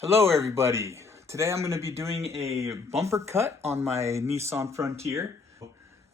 Hello everybody. Today I'm going to be doing a bumper cut on my Nissan Frontier.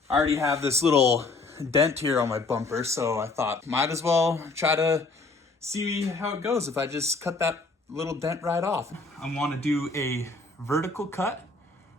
I already have this little dent here on my bumper, so I thought might as well try to see how it goes if I just cut that little dent right off. I want to do a vertical cut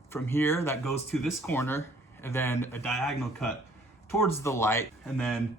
from here that goes to this corner, and then a diagonal cut towards the light, and then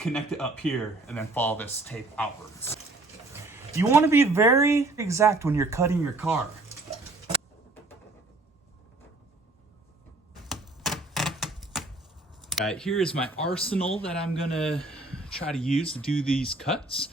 connect it up here, and then follow this tape outwards. You want to be very exact when you're cutting your car. All right, here is my arsenal that I'm gonna try to use to do these cuts.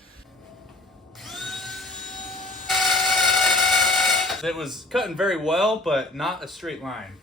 It was cutting very well, but not a straight line.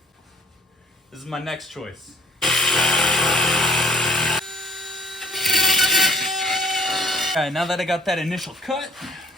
This is my next choice. All right, now that I got that initial cut,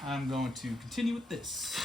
I'm going to continue with this.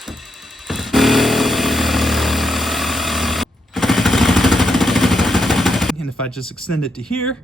And if I just extend it to here,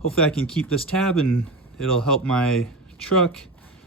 hopefully I can keep this tab and it'll help my truck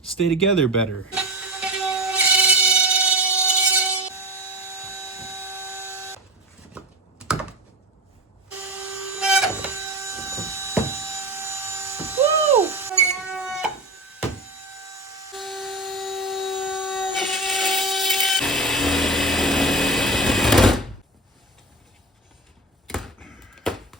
stay together better.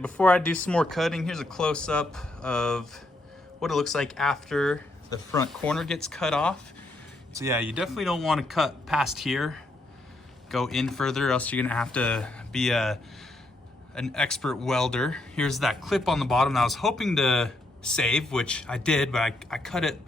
Before I do some more cutting, here's a close-up of what it looks like after the front corner gets cut off. So yeah, you definitely don't want to cut past here. Go in further, else you're gonna have to be an expert welder. Here's that clip on the bottom that I was hoping to save, which I did, but I cut it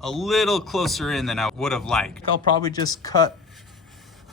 a little closer in than I would have liked. I'll probably just cut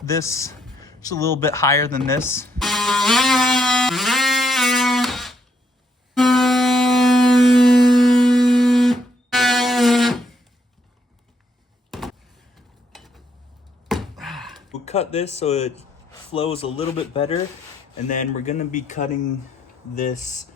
this just a little bit higher than this. We'll cut this so it flows a little bit better, and then we're gonna be cutting this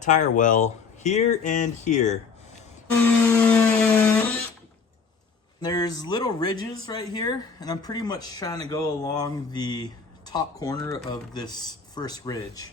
tire well here and here. There's little ridges right here, and I'm pretty much trying to go along the top corner of this first ridge.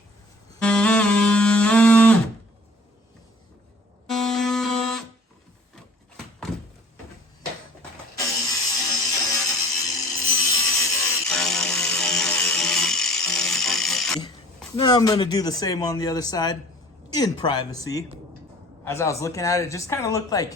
Now I'm going to do the same on the other side in privacy. As I was looking at it, it just kind of looked like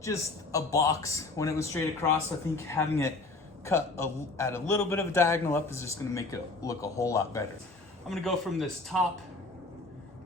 just a box when it was straight across. I think having it cut at a little bit of a diagonal up is just going to make it look a whole lot better. I'm going to go from this top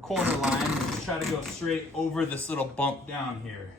corner line and just try to go straight over this little bump down here.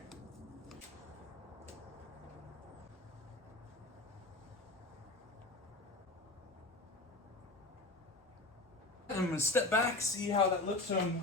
I'm going to step back, see how that looks from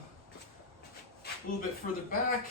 a little bit further back.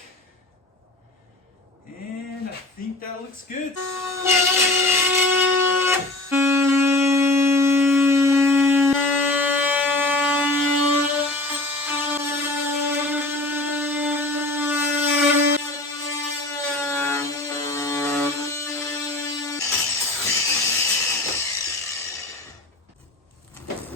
And I think that looks good.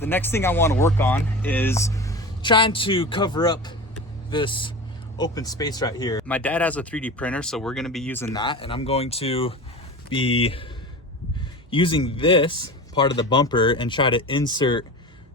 The next thing I want to work on is trying to cover up this open space right here. My dad has a 3D printer, so we're going to be using that, and I'm going to be using this part of the bumper and try to insert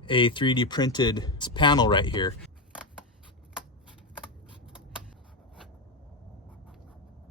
a 3D printed panel right here.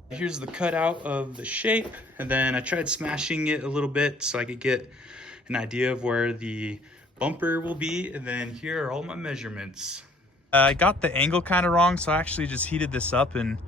Here's the cutout of the shape, and then I tried smashing it a little bit so I could get an idea of where the bumper will be, and then here are all my measurements. I got the angle kind of wrong, so I actually just heated this up and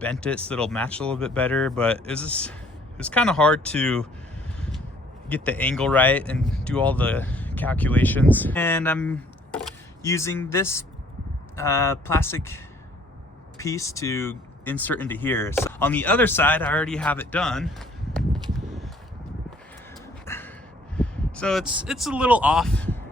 bent it so it'll match a little bit better, but it was kind of hard to get the angle right and do all the calculations. And I'm using this plastic piece to insert into here. So on the other side, I already have it done. So it's a little off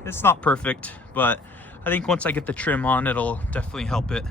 It's not perfect, but I think once I get the trim on, it'll definitely help it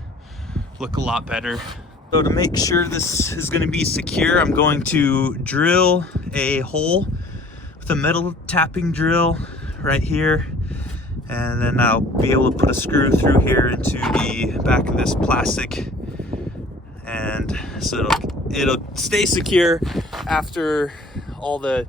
look a lot better. So to make sure this is going to be secure, I'm going to drill a hole with a metal tapping drill right here, and then I'll be able to put a screw through here into the back of this plastic, and so it'll stay secure after all the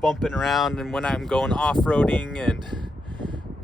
bumping around and when I'm going off-roading and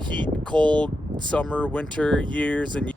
heat, cold, summer, winter years. And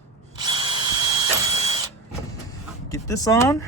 get this on.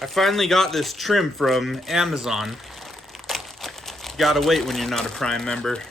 I finally got this trim from Amazon. You gotta wait when you're not a Prime member.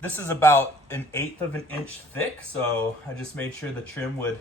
This is about 1/8 of an inch thick, so I just made sure the trim would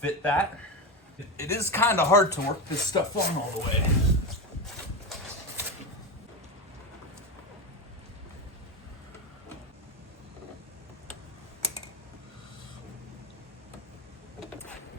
fit that. It is kind of hard to work this stuff on all the way.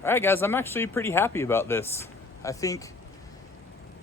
All right, guys, I'm actually pretty happy about this. I think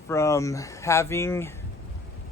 from having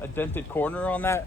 a dented corner on that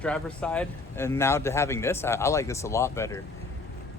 driver's side and now to having this, I like this a lot better.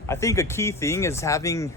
I think a key thing is having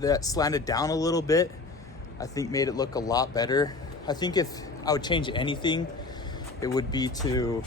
that slanted down a little bit. I think made it look a lot better. I think if I would change anything, it would be to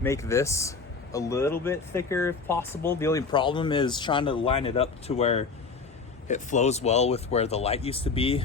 make this a little bit thicker if possible. The only problem is trying to line it up to where it flows well with where the light used to be.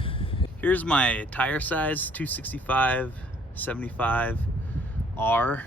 Here's my tire size, 265 75 R,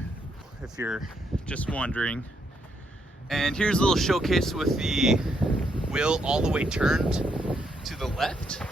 if you're just wondering. And here's a little showcase with the wheel all the way turned to the left.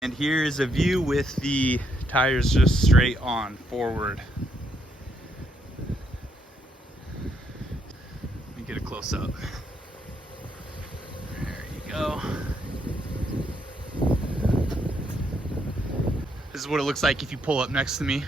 And here's a view with the tires just straight on forward. Get a close up. There you go. This is what it looks like if you pull up next to me.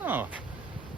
Oh,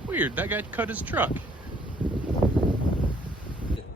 weird. That guy cut his truck.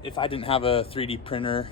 If I didn't have a 3D printer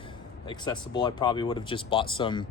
accessible, I probably would have just bought some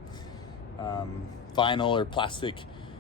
vinyl or plastic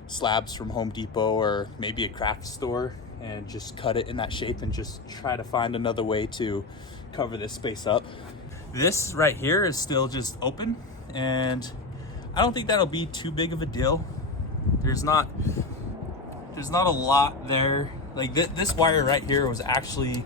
slabs from Home Depot or maybe a craft store and just cut it in that shape and just try to find another way to cover this space up. This right here is still just open, and I don't think that'll be too big of a deal. There's not a lot there. Like this wire right here was actually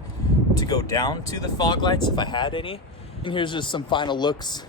to go down to the fog lights if I had any. And here's just some final looks.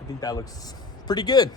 I think that looks pretty good.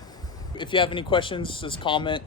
If you have any questions, just comment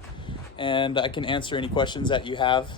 and I can answer any questions that you have.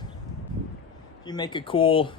If you make a cool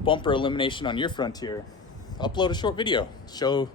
bumper elimination on your Frontier, upload a short video. Show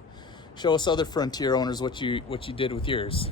us other Frontier owners what you did with yours.